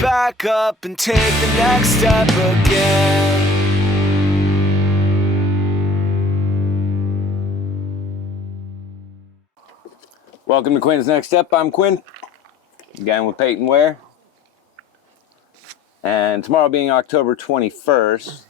back up and take the next step again. Welcome to Quinn's Next Step. I'm Quinn, again with Peyton Ware. And tomorrow being October 21st,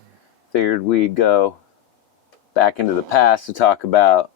figured we'd go back into the past to talk about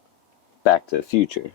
Back to the Future.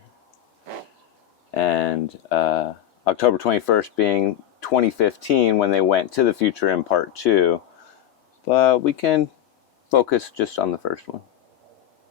And October 21st being 2015 when they went to the future in part 2. But we can focus just on the first one.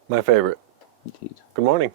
My favorite. Indeed. Good morning.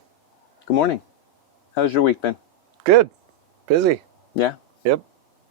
Good morning. How's your week been? Good. Busy. Yeah? Yep.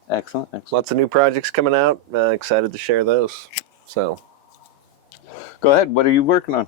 Excellent. Lots of new projects coming out. Excited to share those. So, go ahead. What are you working on?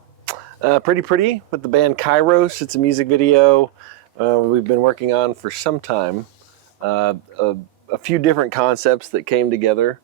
Pretty with the band Kairos. It's a music video we've been working on for some time. A few different concepts that came together.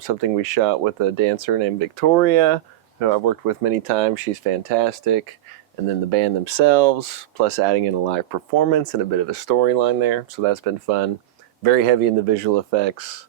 Something we shot with a dancer named Victoria, who I've worked with many times. She's fantastic. And then the band themselves, plus adding in a live performance and a bit of a storyline there. So that's been fun. Very heavy in the visual effects,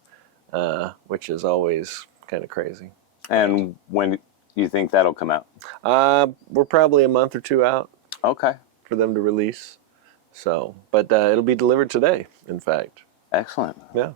which is always kind of crazy. And when do you think that'll come out? We're probably a month or two out. Okay. For them to release. So, but it'll be delivered today, in fact. Excellent. Yeah.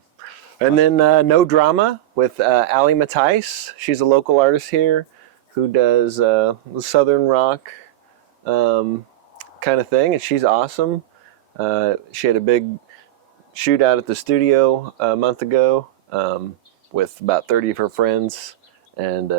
And then No Drama with Allie Mattice. She's a local artist here who does the Southern rock kind of thing, and she's awesome. She had a big shootout at the studio a month ago with about 30 of her friends, and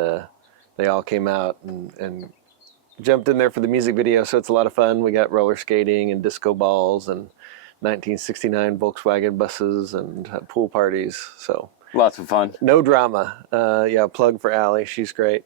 they all came out and jumped in there for the music video, so it's a lot of fun. We got roller skating and disco balls and 1969 Volkswagen buses and pool parties, so lots of fun. No Drama. Yeah, plug for Allie. She's great.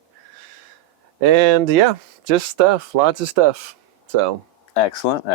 And yeah, just stuff, lots of stuff. So excellent.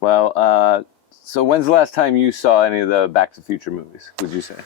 Well, so when's the last time you saw any of the Back to the Future movies, would you say?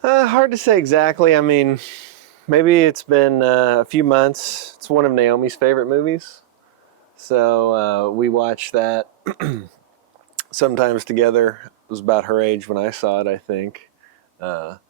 Hard to say exactly. I mean, maybe it's been a few months. It's one of Naomi's favorite movies. So we watched that sometimes together. It was about her age when I saw it, I think. Of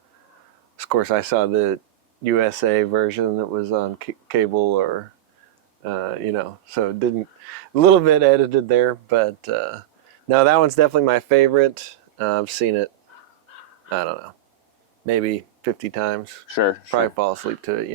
course, I saw the USA version that was on cable or, so it didn't, a little bit edited there, but no, that one's definitely my favorite. I've seen it, I don't know, maybe 50 times. Sure. Probably fall asleep to it,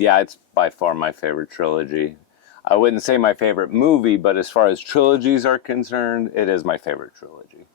Yeah, it's by far my favorite trilogy. I wouldn't say my favorite movie, but as far as trilogies are concerned, it is my favorite trilogy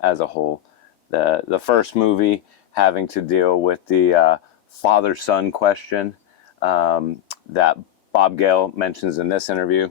as a whole. The first movie having to deal with the father-son question that Bob Gale mentions in this interview.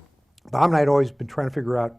Bob and I had always been trying to figure out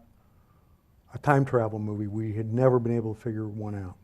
a time travel movie. We had never been able to figure one out.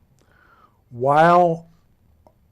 While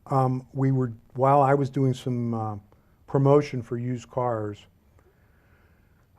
I was doing some promotion for used cars,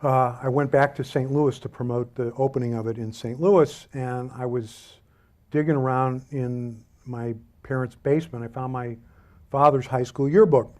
I went back to St. Louis to promote the opening of it in St. Louis, and I was digging around in my parents' basement. I found my father's high school yearbook.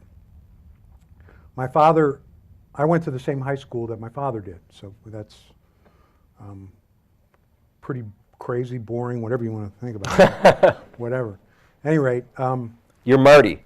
I went to the same high school that my father did, so that's pretty crazy, boring, whatever you want to think about it. Whatever. At any rate, you're Marty.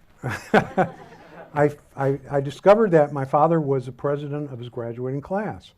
I discovered that my father was the president of his graduating class.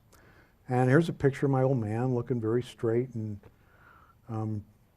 And here's a picture of my old man looking very straight and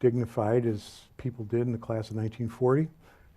dignified as people did in the class of 1940.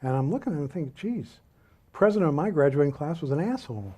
And I'm looking at him and thinking, geez, the president of my graduating class was an asshole.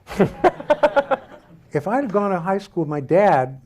If I'd have gone to high school with my dad,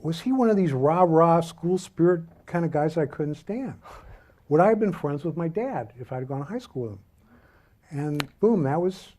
was he one of these rah-rah school spirit kind of guys I couldn't stand? Would I have been friends with my dad if I'd have gone to high school with him? And boom, that was,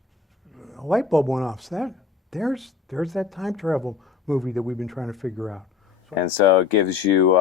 a light bulb went off. So there's that time travel movie that we've been trying to figure out. And so it gives you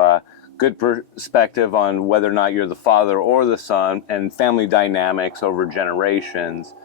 good perspective on whether or not you're the father or the son, and family dynamics over generations.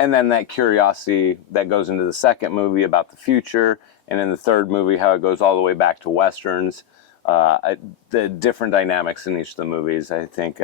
And then that curiosity that goes into the second movie about the future, and in the third movie how it goes all the way back to Westerns. The different dynamics in each of the movies, I think,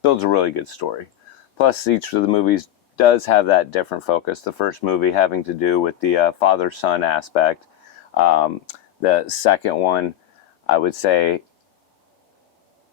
builds a really good story. Plus, each of the movies does have that different focus. The first movie having to do with the father-son aspect. The second one, I would say,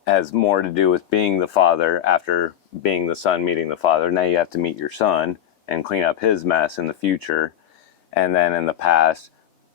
has more to do with being the father after being the son meeting the father. Now you have to meet your son and clean up his mess in the future. And then in the past,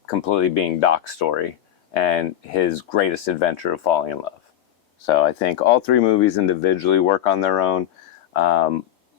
completely being Doc's story and his greatest adventure of falling in love. So I think all three movies individually work on their own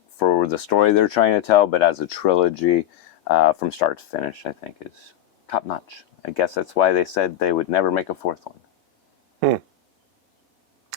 for the story they're trying to tell, but as a trilogy from start to finish, I think is top notch. I guess that's why they said they would never make a fourth one.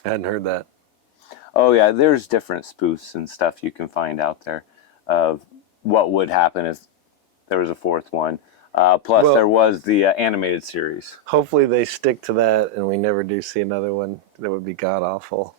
I hadn't heard that. Oh yeah, there's different spoofs and stuff you can find out there of what would happen if there was a fourth one. Plus, there was the animated series. Hopefully they stick to that and we never do see another one. That would be god-awful.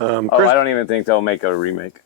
I don't even think they'll make a remake.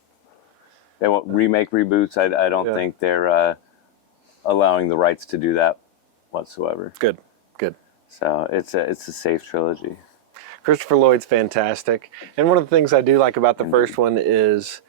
They won't remake reboots. I don't think they're allowing the rights to do that whatsoever. Good. So it's a safe trilogy. Christopher Lloyd's fantastic. And one of the things I do like about the first one is,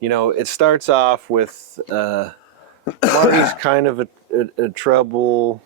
it starts off with Marty's kind of a troublesome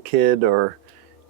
kid, or,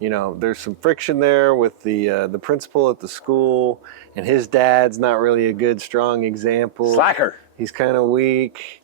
there's some friction there with the principal at the school, and his dad's not really a good, strong example. Slacker. He's kind of weak.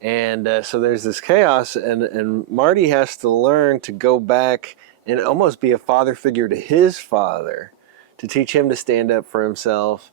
And so there's this chaos, and Marty has to learn to go back and almost be a father figure to his father, to teach him to stand up for himself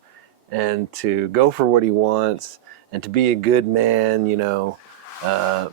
and to go for what he wants and to be a good man, to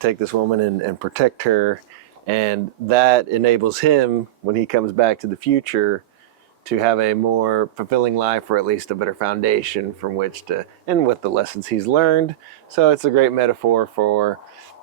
take this woman and protect her. And that enables him, when he comes back to the future, to have a more fulfilling life, or at least a better foundation from which to, and with the lessons he's learned. So it's a great metaphor for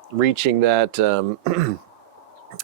reaching that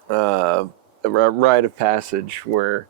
rite of passage where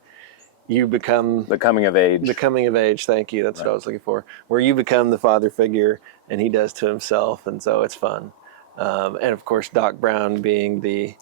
you become the coming of age. The coming of age, thank you. That's what I was looking for. Where you become the father figure, and he does to himself, and so it's fun. And of course, Doc Brown being the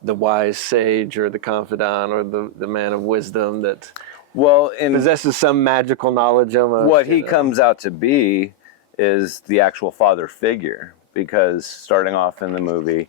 wise sage, or the confidant, or the man of wisdom that possesses some magical knowledge of what he comes out to be is the actual father figure. Because starting off in the movie,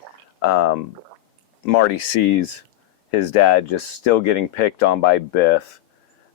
Marty sees his dad just still getting picked on by Biff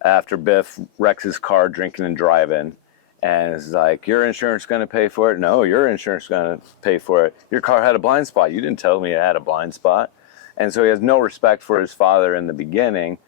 after Biff wrecks his car drinking and driving. And it's like, your insurance going to pay for it? No, your insurance going to pay for it. Your car had a blind spot. You didn't tell me it had a blind spot. And so he has no respect for his father in the beginning.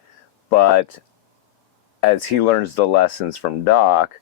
But as he learns the lessons from Doc,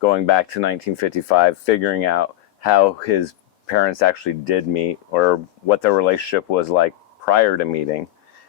going back to 1955, figuring out how his parents actually did meet, or what their relationship was like prior to meeting,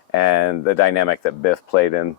and the dynamic that Biff played in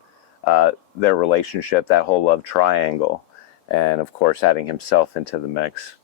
their relationship, that whole love triangle. And of course, adding himself into the mix.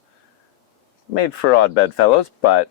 Made for odd bedfellows, but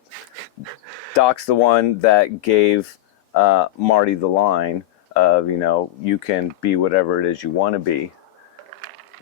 Doc's the one that gave Marty the line of, you can be whatever it is you want to be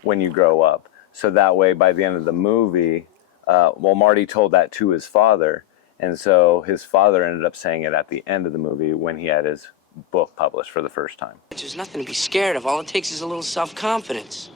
when you grow up. So that way, by the end of the movie, Marty told that to his father. And so his father ended up saying it at the end of the movie when he had his book published for the first time. There's nothing to be scared of. All it takes is a little self-confidence.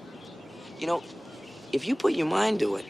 If you put your mind to it,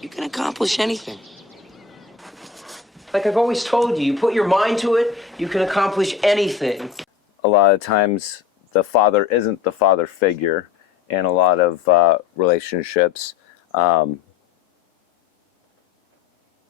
you can accomplish anything. Like I've always told you put your mind to it, you can accomplish anything. A lot of times, the father isn't the father figure in a lot of relationships. How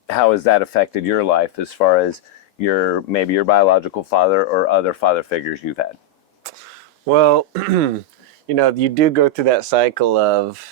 has that affected your life as far as maybe your biological father or other father figures you've had? Well, you do go through that cycle of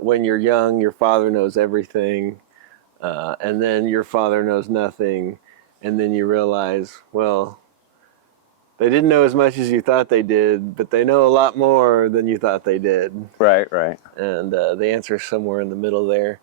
when you're young, your father knows everything, and then your father knows nothing, and then you realize, well, they didn't know as much as you thought they did, but they know a lot more than you thought they did. Right. And the answer is somewhere in the middle there.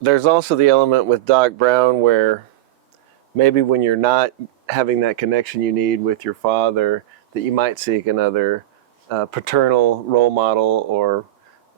There's also the element with Doc Brown where maybe when you're not having that connection you need with your father, that you might seek another paternal role model, or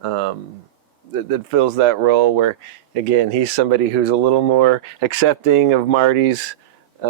that fills that role where, again, he's somebody who's a little more accepting of Marty's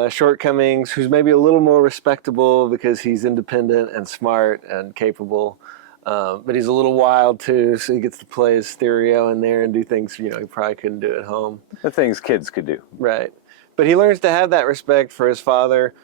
shortcomings, who's maybe a little more respectable because he's independent and smart and capable. But he's a little wild too, so he gets to play his stereo in there and do things he probably couldn't do at home. The things kids could do. Right. But he learns to have that respect for his father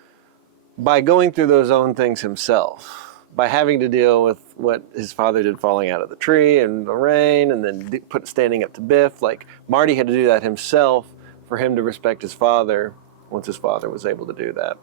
by going through those own things himself. by having to deal with what his father did, falling out of the tree and the rain, and then standing up to Biff, like Marty had to do that himself for him to respect his father once his father was able to do that.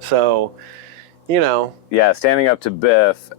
So, you know. Yeah, standing up to Biff,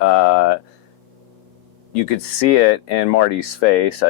you could see it in Marty's face.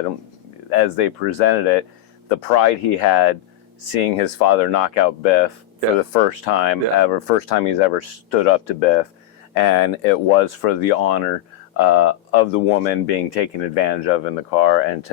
As they presented it, the pride he had seeing his father knock out Biff for the first time ever, first time he's ever stood up to Biff, and it was for the honor of the woman being taken advantage of in the car, and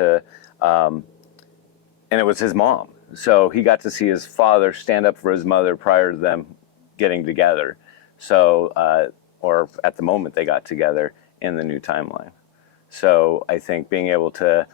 it was his mom. So he got to see his father stand up for his mother prior to them getting together. So, or at the moment they got together in the new timeline. So I think being able to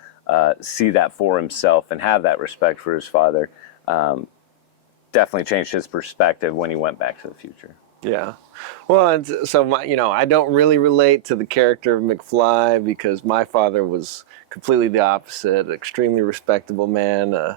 see that for himself and have that respect for his father definitely changed his perspective when he went back to the future. Yeah. Well, and so I don't really relate to the character of McFly because my father was completely the opposite, extremely respectable man.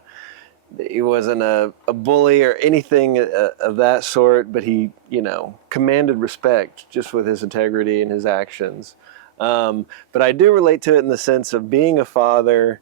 He wasn't a bully or anything of that sort, but he, commanded respect just with his integrity and his actions. But I do relate to it in the sense of being a father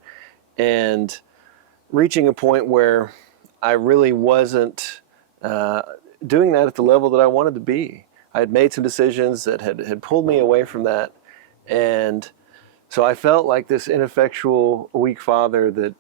and reaching a point where I really wasn't doing that at the level that I wanted to be. I had made some decisions that had pulled me away from that. And so I felt like this ineffectual, weak father that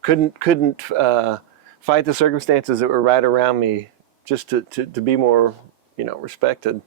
couldn't fight the circumstances that were right around me just to be more, respected.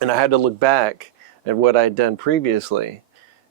And I had to look back at what I'd done previously.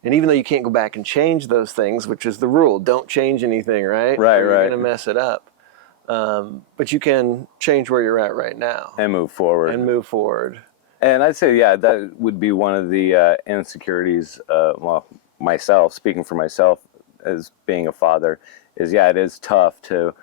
And even though you can't go back and change those things, which is the rule, don't change anything, right? Right, You're going to mess it up. But you can change where you're at right now. And move forward. And I'd say, that would be one of the insecurities, speaking for myself as being a father, is it is tough to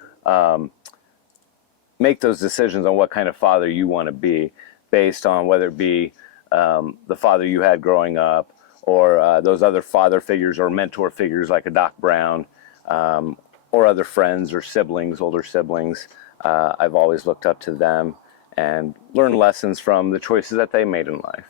make those decisions on what kind of father you want to be based on whether it be the father you had growing up or those other father figures or mentor figures like a Doc Brown or other friends or siblings, older siblings. I've always looked up to them and learned lessons from the choices that they made in life.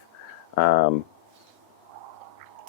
But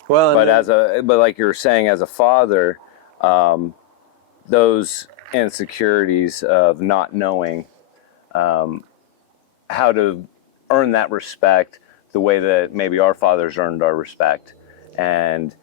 like you were saying, as a father, those insecurities of not knowing how to earn that respect the way that maybe our fathers earned our respect. And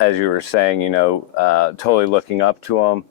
as you were saying, totally looking up to them,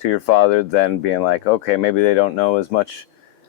to your father, then being like, okay, maybe they don't know as much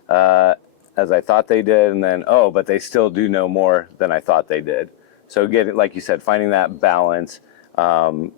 as I thought they did. And then, but they still do know more than I thought they did. So getting, like you said, finding that balance to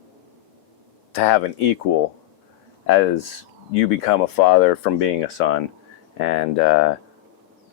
have an equal as you become a father from being a son. And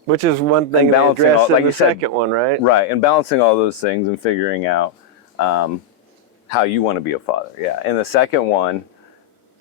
which is one thing they addressed in the second one, right? Right, and balancing all those things and figuring out how you want to be a father. Yeah, in the second one,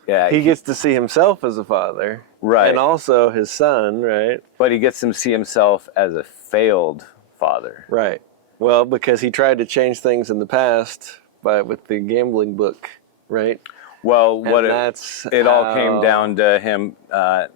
he gets to see himself as a father, right, and also his son, right? But he gets to see himself as a failed father, right? Well, because he tried to change things in the past with the gambling book, right? Well, it all came down to him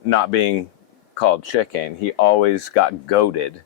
not being called chicken. He always got goaded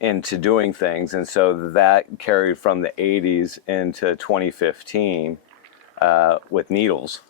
into doing things, and so that carried from the 80s into 2015 with Needles.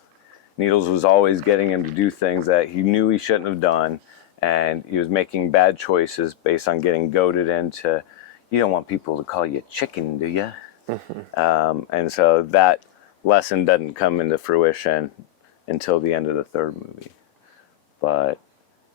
Needles was always getting him to do things that he knew he shouldn't have done, and he was making bad choices based on getting goaded into, you don't want people to call you chicken, do you? Mm-hmm. And so that lesson doesn't come into fruition until the end of the third movie. But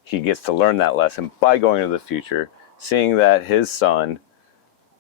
he gets to learn that lesson by going to the future, seeing that his son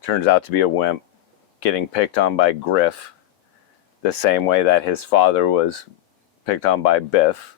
turns out to be a wimp, getting picked on by Griff the same way that his father was picked on by Biff.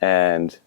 And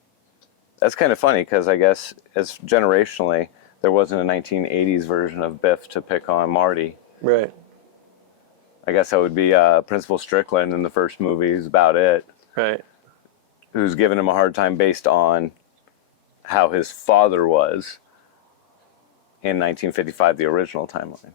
that's kind of funny because I guess as generationally, there wasn't a 1980s version of Biff to pick on Marty. Right. I guess that would be Principal Strickland in the first movie is about it. Right. Who's giving him a hard time based on how his father was in 1955, the original timeline.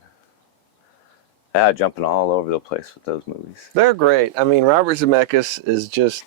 Jumping all over the place with those movies. They're great. I mean, Robert Zemeckis is just,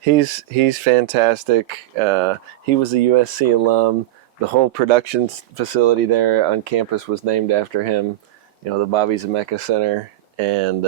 he's fantastic. He was a USC alum. the whole production facility there on campus was named after him. You know, the Bobby Zemeckis Center, and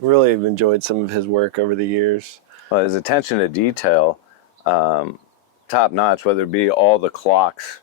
really have enjoyed some of his work over the years. Well, his attention to detail, top notch, whether it be all the clocks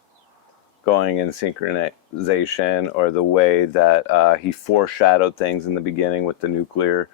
going in synchronization or the way that he foreshadowed things in the beginning with the nuclear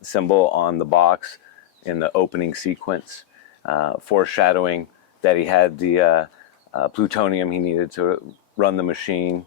symbol on the box in the opening sequence, foreshadowing that he had the plutonium he needed to run the machine.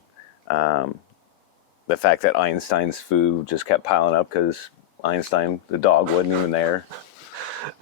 The fact that Einstein's food just kept piling up because Einstein, the dog, wasn't even there.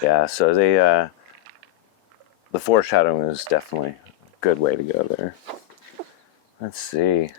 Yeah, so the foreshadowing is definitely a good way to go there. Let's see.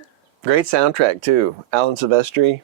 Great soundtrack too, Alan Silvestri,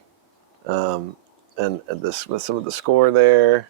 and this with some of the score there.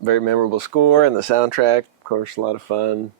Very memorable score, and the soundtrack, of course, a lot of fun.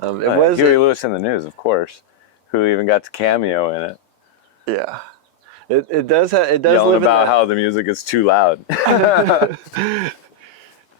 Huey Lewis in the News, of course, who even got to cameo in it. Yeah, it does Yelling live about how the music is too loud.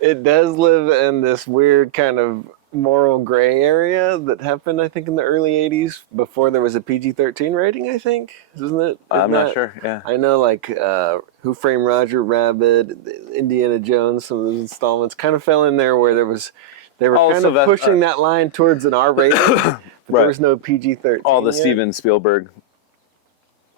It does live in this weird kind of moral gray area that happened, I think, in the early 80s before there was a PG-13 rating, I think. Isn't it? I'm not sure, yeah. I know, like, Who Framed Roger Rabbit, Indiana Jones, some of those installments kind of fell in there where they were kind of pushing that line towards an R rating, but there was no PG-13 all the yet. Steven Spielberg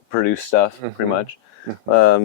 produced stuff, pretty much. I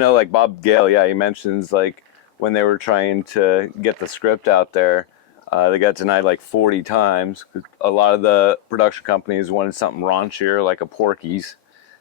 know, like, Bob Gale, yeah, he mentions, like, when they were trying to get the script out there, they got denied like 40 times. A lot of the production companies wanted something raunchier, like a Porky's,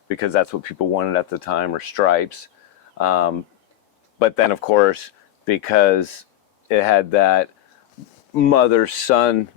because that's what people wanted at the time, or Stripes. But then, of course, because it had that mother-son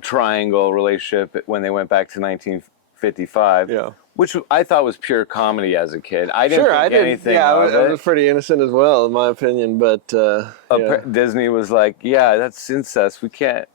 triangle relationship when they went back to 1955, Yeah. which I thought was pure comedy as a kid. I didn't think anything Yeah, of I it. was pretty innocent as well, in my opinion, but yeah. Disney was like, yeah, that's incest. We can't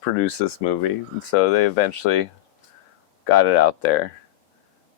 produce this movie. And so they eventually got it out there.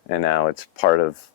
And now it's part of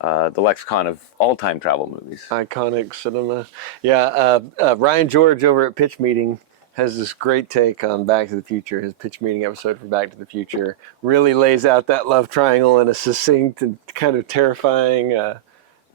the lexicon of all time travel movies. Iconic cinema. Yeah, Ryan George over at Pitch Meeting has this great take on Back to the Future. His Pitch Meeting episode for Back to the Future really lays out that love triangle in a succinct and kind of terrifying way.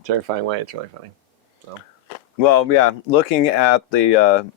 It's really funny. So. Well, yeah, looking at the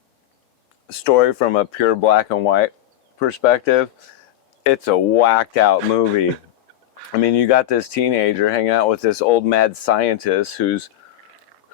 story from a pure black and white perspective, it's a whacked out movie. I mean, you got this teenager hanging out with this old mad scientist who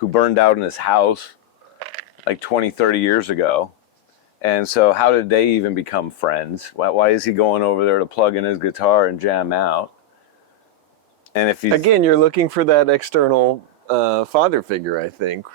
burned out in his house like 20, 30 years ago. And so how did they even become friends? Why is he going over there to plug in his guitar and jam out? And if he's... Again, you're looking for that external father figure, I think.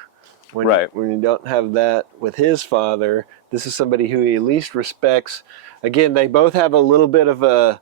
When you don't have that with his father, this is somebody who he at least respects. Again, they both have a little bit of a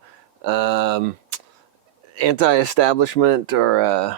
anti-establishment or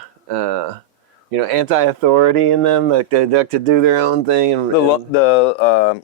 anti-authority in them. Like they like to do their own thing. And the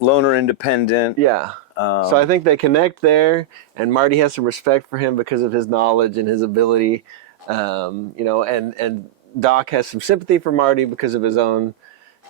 loner independent. Yeah. So I think they connect there, and Marty has some respect for him because of his knowledge and his ability, and Doc has some sympathy for Marty because of his own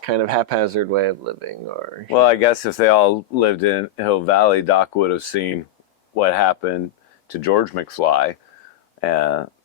kind of haphazard way of living. Well, I guess if they all lived in Hill Valley, Doc would have seen what happened to George McFly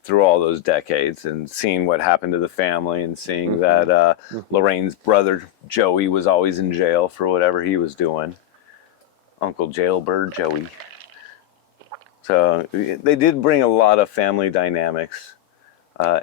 through all those decades, and seeing what happened to the family, and seeing that Lorraine's brother Joey was always in jail for whatever he was doing. Uncle Jailbird Joey. So they did bring a lot of family dynamics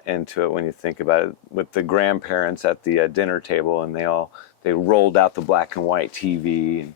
into it when you think about it, with the grandparents at the dinner table, and they rolled out the black and white TV,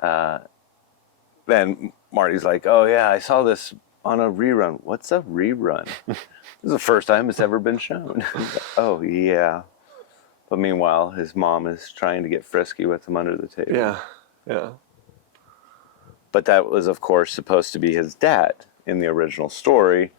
and then Marty's like, "Oh yeah, I saw this on a rerun." What's a rerun? This is the first time it's ever been shown. Oh yeah. But meanwhile, his mom is trying to get frisky with him under the table. Yeah. But that was, of course, supposed to be his dad in the original story.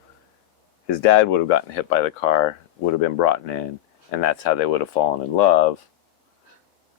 His dad would have gotten hit by the car, would have been brought in, and that's how they would have fallen in love.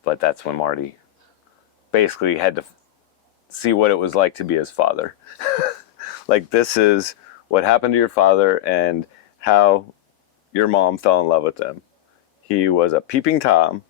But that's when Marty basically had to see what it was like to be his father. Like, this is what happened to your father and how your mom fell in love with him. He was a peeping Tom.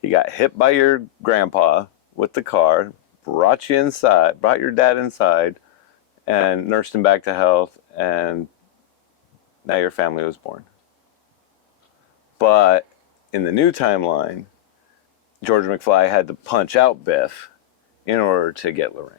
He got hit by your grandpa with the car, brought your dad inside, and nursed him back to health, and now your family was born. But in the new timeline, George McFly had to punch out Biff in order to get Lorraine.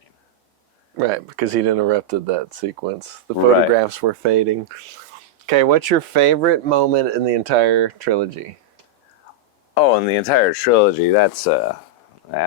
Right, because he'd interrupted that sequence. The Right. photographs were fading. Okay, what's your favorite moment in the entire trilogy? Oh, and the entire trilogy, that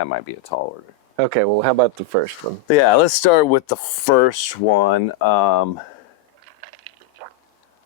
might be a tall order. Okay, well, how about the first one? Yeah, let's start with the first one.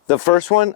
The first one,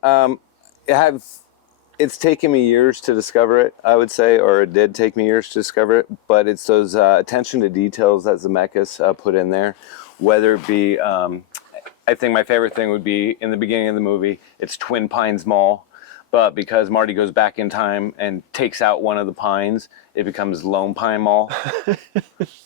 it's taken me years to discover it, I would say, or it did take me years to discover it, but it's those attention to details that Zemeckis put in there, whether it be, I think my favorite thing would be in the beginning of the movie, it's Twin Pines Mall, but because Marty goes back in time and takes out one of the pines, it becomes Lone Pine Mall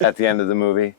at the end of the movie.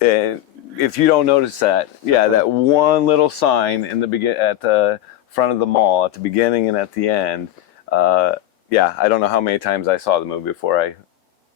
And if you don't notice that, that one little sign in at the front of the mall at the beginning and at the end, I don't know how many times I saw the movie before I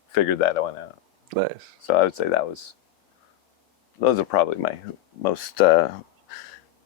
figured that one out. Nice. So I would say those are probably my most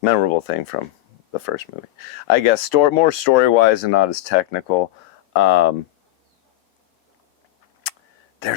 memorable thing from the first movie. I guess more story-wise and not as technical. There's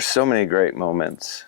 so many great moments.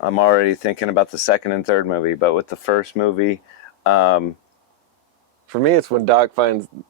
I'm already thinking about the second and third movie, but with the first movie, For me, it's when Doc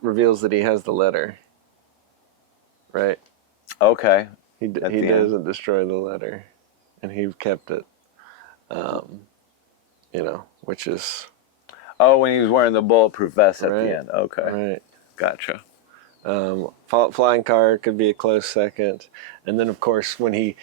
reveals that he has the letter. Right? okay. He At the doesn't destroy the letter, and he kept it. Which is Oh, when he was wearing the bulletproof vest at Right. the end. Okay, right. gotcha. Flying car could be a close second, and then of course when he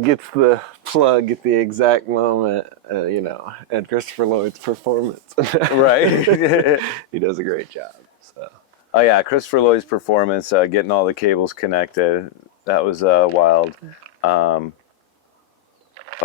gets the plug at the exact moment, and Christopher Lloyd's performance. Right. He does a great job. So Oh yeah, Christopher Lloyd's performance, getting all the cables connected, that was wild. But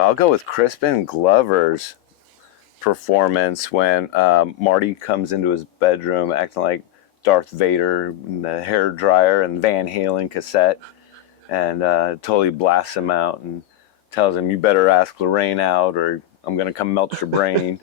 I'll go with Crispin Glover's performance when Marty comes into his bedroom acting like Darth Vader in the hair dryer and Van Halen cassette, and totally blasts him out and tells him, "You better ask Lorraine out or I'm going to come melt your brain."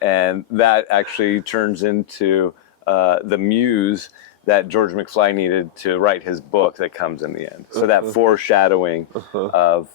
And that actually turns into the muse that George McFly needed to write his book that comes in the end. So that foreshadowing of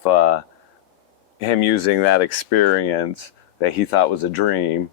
him using that experience that he thought was a dream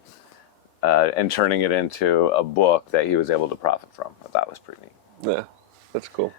and turning it into a book that he was able to profit from. That was pretty neat. yeah, that's cool.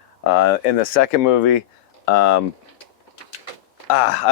In the second movie, I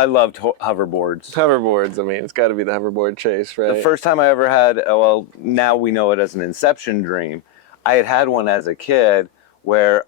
loved hoverboards. Hoverboards. I mean, it's got to be the hoverboard chase, right? The first time I ever had, now we know it as an Inception dream. I had one as a kid where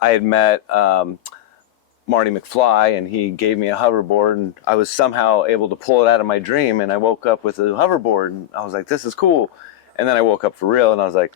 I had met Marty McFly, and he gave me a hoverboard, and I was somehow able to pull it out of my dream, and I woke up with a hoverboard, and I was like, this is cool. And then I woke up for real, and I was like,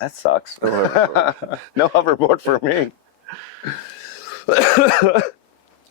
that sucks. No hoverboard for me.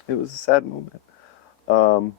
It was a sad moment. All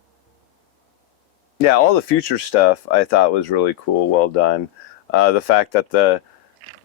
the future stuff I thought was really cool, well done. The fact that the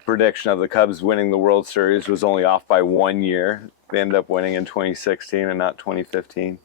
prediction of the Cubs winning the World Series was only off by 1 year. They ended up winning in 2016 and not 2015.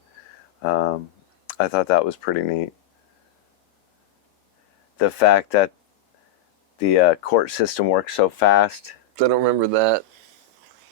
I thought that was pretty neat. The fact that the court system works so fast. I don't remember that.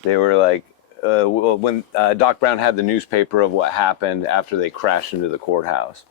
They were like, when Doc Brown had the newspaper of what happened after they crashed into the courthouse,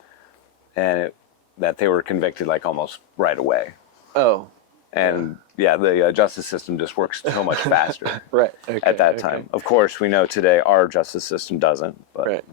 and that they were convicted like almost right away. Oh. And the justice system just works so much faster Right. Okay, at that time. Of course, we know today our justice system doesn't, but Right.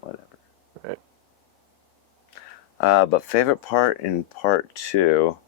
whatever. Right. But favorite part in part 2,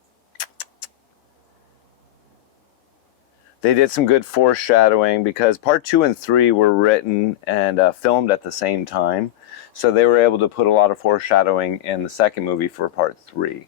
they did some good foreshadowing because part 2 and 3 were written and filmed at the same time. So they were able to put a lot of foreshadowing in the second movie for part 3.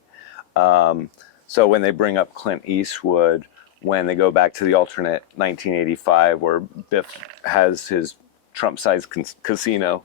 So when they bring up Clint Eastwood, when they go back to the alternate 1985 where Biff has his Trump-sized casino,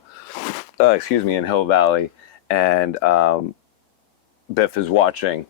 in Hill Valley, and Biff is watching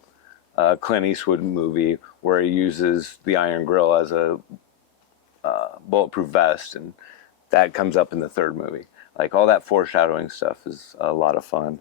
a Clint Eastwood movie where he uses the Iron Grill as a bulletproof vest, and that comes up in the third movie. Like all that foreshadowing stuff is a lot of fun.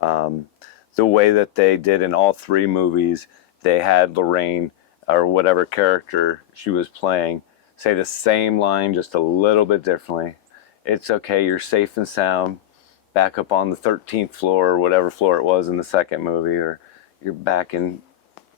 The way that they did in all three movies, they had Lorraine or whatever character she was playing say the same line just a little bit differently. It's okay, you're safe and sound back up on the 13th floor or whatever floor it was in the second movie, or you're back in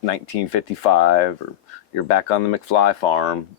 1955, or you're back on the McFly farm.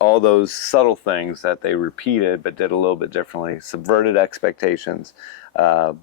All those subtle things that they repeated but did a little bit differently, subverted expectations, but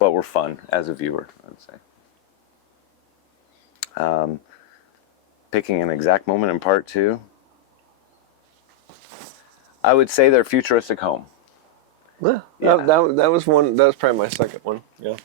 were fun as a viewer, I would say. Picking an exact moment in part two, I would say their futuristic home. Yeah, Yeah. That was one. That was probably my second one. Yeah,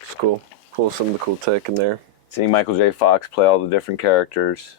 it's cool. Cool, some of the cool tech in there. Seeing Michael J. Fox play all the different characters.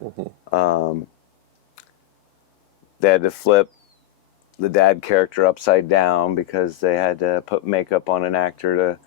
They had to flip the dad character upside down because they had to put makeup on an actor to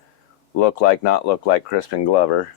not look like Crispin Glover.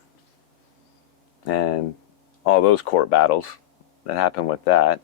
And all those court battles that happened with that.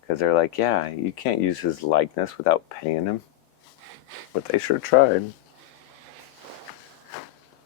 Because they're like, yeah, you can't use his likeness without paying him. But they sure tried.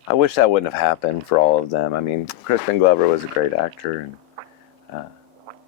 I wish that wouldn't have happened for all of them. I mean, Crispin Glover was a great actor, and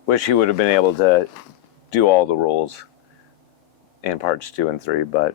wish he would have been able to do all the roles in parts 2 and 3, but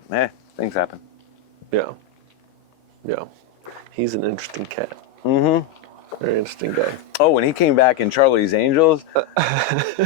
things happen. Yeah. He's an interesting cat. Very interesting guy. Oh, when he came back in Charlie's Angels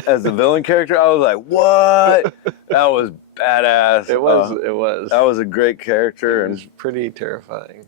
as the villain character, I was like, what? That was badass. It was. That was a great character. It was pretty terrifying.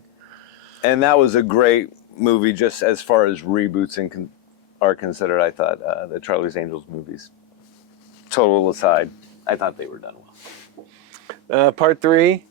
And that was a great movie just as far as reboots are considered. I thought the Charlie's Angels movies, total aside, I thought they were done well. Part 3.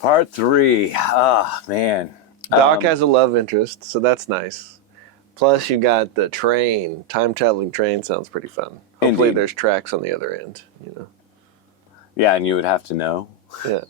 Part 3. Ah, man. Doc has a love interest, so that's nice. Plus, you got the train. Time-traveling train sounds pretty fun. Hopefully, Indeed. there's tracks on the other end. Yeah, and you would have to know. Yeah.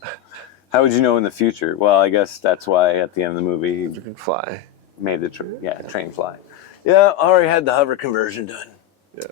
How would you know in the future? Well, I guess that's why at the end of the movie You can fly. he made the train fly. Yeah, already had the hover conversion done. Yeah.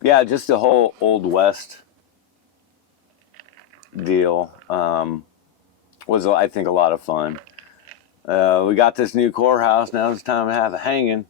Yeah, just the whole Old West deal was, I think, a lot of fun. We got this new courthouse. Now it's time to have a hanging.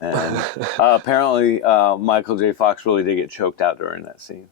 And apparently, Michael J. Fox really did get choked out during that scene.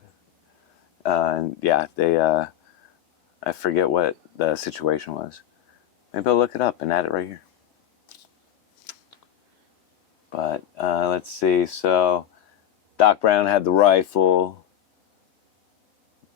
And yeah, I forget what the situation was. Maybe I'll look it up and add it right here. But let's see. So Doc Brown had the rifle.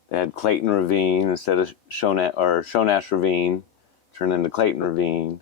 They had Clayton Ravine instead of Shonash Ravine, turned into Clayton Ravine.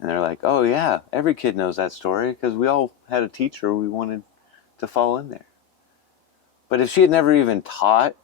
And they're like, oh yeah, every kid knows that story because we all had a teacher we wanted to fall in there. But if she had never even taught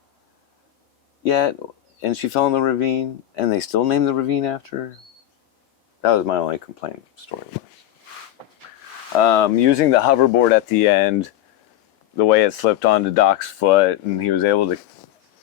yet, and she fell in the ravine, and they still named the ravine after her, that was my only complaint story-wise. Using the hoverboard at the end, the way it slipped onto Doc's foot, and he was able to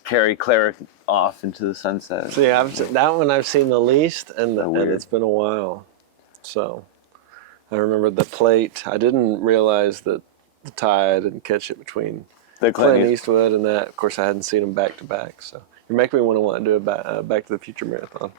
carry Cleric off into the sunset. So yeah, that one I've seen the least, and Weird. it's been a while. So I remember the plate. I didn't realize that the tie. I didn't catch it between The Clint Eastwood and that. Of course, I hadn't seen them back to back. So you're making me want to do a Back to the Future marathon.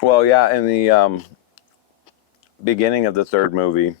Well, yeah, in the beginning of the third movie,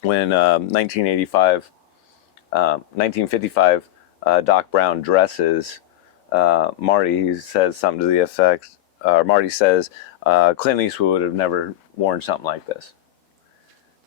when 1955, Doc Brown dresses Marty, he says something to the effect, Marty says, Clint Eastwood would have never worn something like this.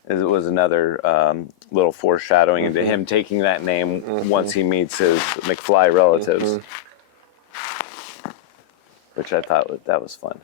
It was another little foreshadowing into him taking that name once he meets his McFly relatives, which I thought that was fun.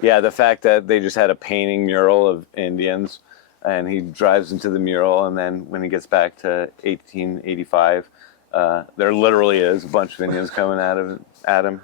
Yeah, the fact that they just had a painting mural of Indians, and he drives into the mural, and then when he gets back to 1885, there literally is a bunch of Indians coming at him.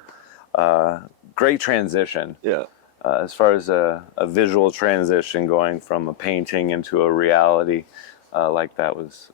Great transition. Yeah. As far as a visual transition going from a painting into a reality like that was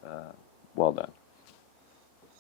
well done.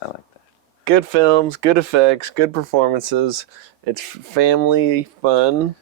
I like that. Good films, good effects, good performances. It's family fun.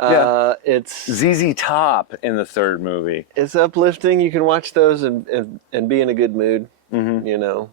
It's ZZ Top in the third movie. it's uplifting. You can watch those and be in a good mood. Mm-hmm. You know,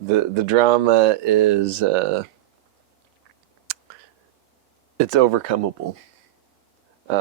the drama is it's overcomable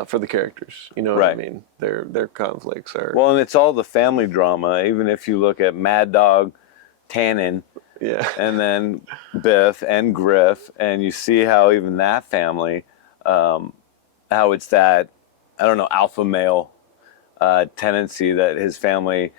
for the characters. You know what I Right. mean? Their conflicts are Well, and it's all the family drama. Even if you look at Mad Dog, Tannen, yeah. and then Biff and Griff, and you see how even that family, how it's that, I don't know, alpha male tendency that his family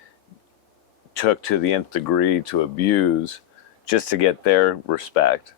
took to the nth degree to abuse just to get their respect.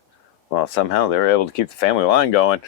Well, somehow they were able to keep the family line going.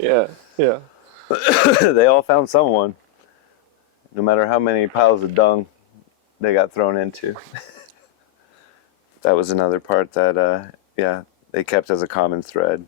Yeah. Yeah. They all found someone, no matter how many piles of dung they got thrown into. That was another part that, they kept as a common thread.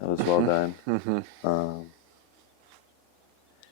That was well done. Mm-hmm. And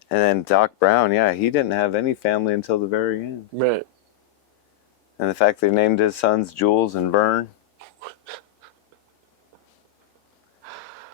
then Doc Brown, he didn't have any family until the very end. Right. And the fact they named his sons Jules and Vern.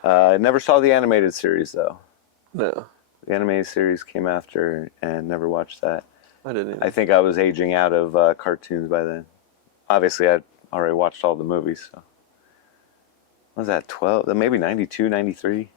I never saw the animated series, though. No, The animated series came after and never watched that. I didn't. I think I was aging out of cartoons by then. Obviously, I'd already watched all the movies. So. What was that, 12? Maybe 92, 93?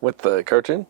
With the cartoon?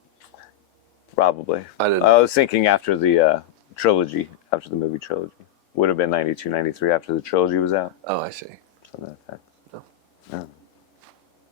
Probably. I didn't. I was thinking after the trilogy, after the movie trilogy. Would have been 92, 93 after the trilogy was out. Oh, I see. Something like that. No. Yeah.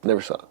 Never saw it.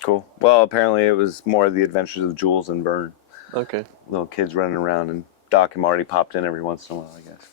Cool. Well, apparently it was more of the adventures of Jules and Vern. Okay. Little kids running around, and Doc and Marty popped in every once in a while, I guess.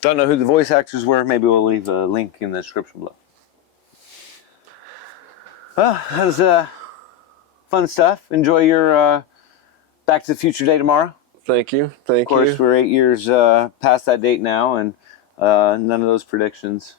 Don't know who the voice actors were. Maybe we'll leave a link in the description below. Well, that was fun stuff. Enjoy your Back to the Future day tomorrow. Thank you. Thank Of course, you. we're 8 years past that date now, and none of those predictions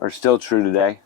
are still true today.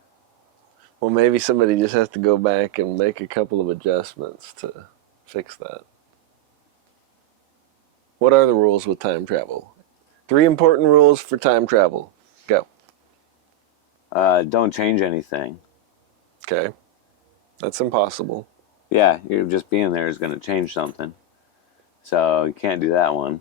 Well, maybe somebody just has to go back and make a couple of adjustments to fix that. What are the rules with time travel? 3 important rules for time travel. Go. Don't change anything. Okay. That's impossible. Yeah, you just being there is going to change something. So you can't do that one.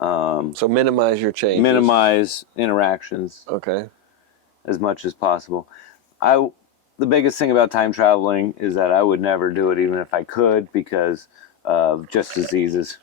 So minimize your changes. Minimize interactions Okay. as much as possible. The biggest thing about time traveling is that I would never do it even if I could because of just diseases.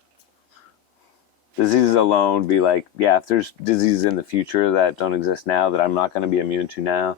Diseases alone be like, if there's diseases in the future that don't exist now that I'm not going to be immune to now,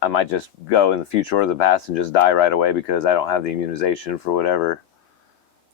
I might just go in the future or the past and just die right away because I don't have the immunization for whatever.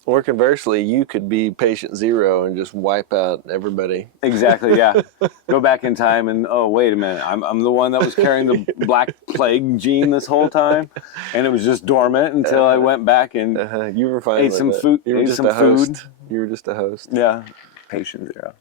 Or conversely, you could be patient 0 and just wipe out everybody. Exactly, yeah. Go back in time and, oh, wait a minute. I'm the one that was carrying the Black Plague gene this whole time. And it was just dormant until I went back and You were fine ate with some it. food. You were ate just some a host. food. You were just a host. Yeah. Patient 0.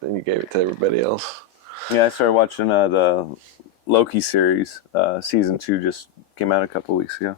Then you gave it to everybody else. Yeah, I started watching the Loki series. Season 2 just came out a couple weeks ago.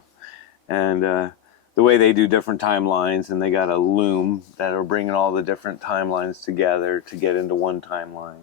And the way they do different timelines, and they got a loom that are bringing all the different timelines together to get into one timeline.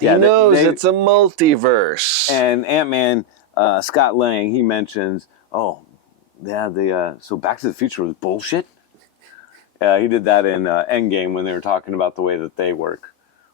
He knows it's a multiverse. And Ant-Man, Scott Lang, he mentions, so Back to the Future was bullshit? He did that in Endgame when they were talking about the way that they work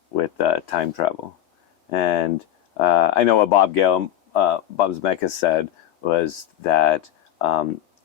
with time travel. And I know what Bob Zemeckis said was that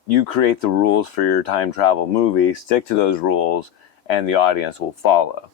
you create the rules for your time travel movie, stick to those rules, and the audience will follow.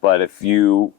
But if you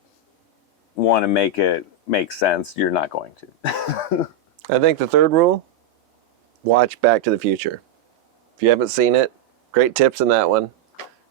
want to make it make sense, you're not going to. I think the third rule, watch Back to the Future. If you haven't seen it, great tips in that one.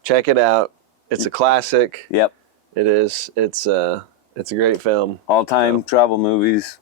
Check it out. It's a classic. Yep. It is. It's a great film. All-time travel movies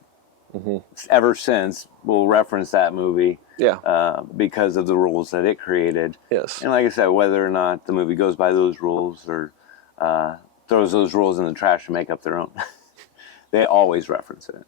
ever since will reference that movie. Yeah. Because of the rules that it created. Yes. And like I said, whether or not the movie goes by those rules or throws those rules in the trash to make up their own, they always reference it.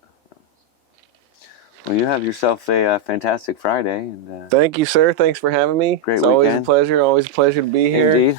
Well, you have yourself a fantastic Friday. And thank you, sir. Thanks for having me. Great it's always a weekend. pleasure. Always a pleasure to be here. Indeed.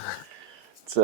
It's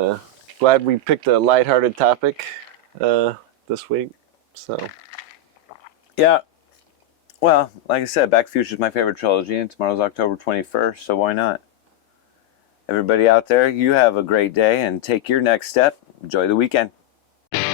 glad we picked a lighthearted topic this week. So. Yeah, Well, like I said, Back to the Future is my favorite trilogy, and tomorrow's October 21st, so why not? Everybody out there, you have a great day and take your next step. Enjoy the weekend. Take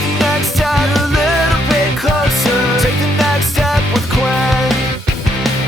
the next step a little bit closer. Take the next step with Quinn.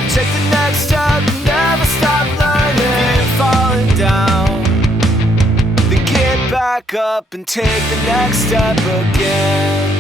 Take the next step, never stop learning. If you're falling down, then get back up and take the next step again.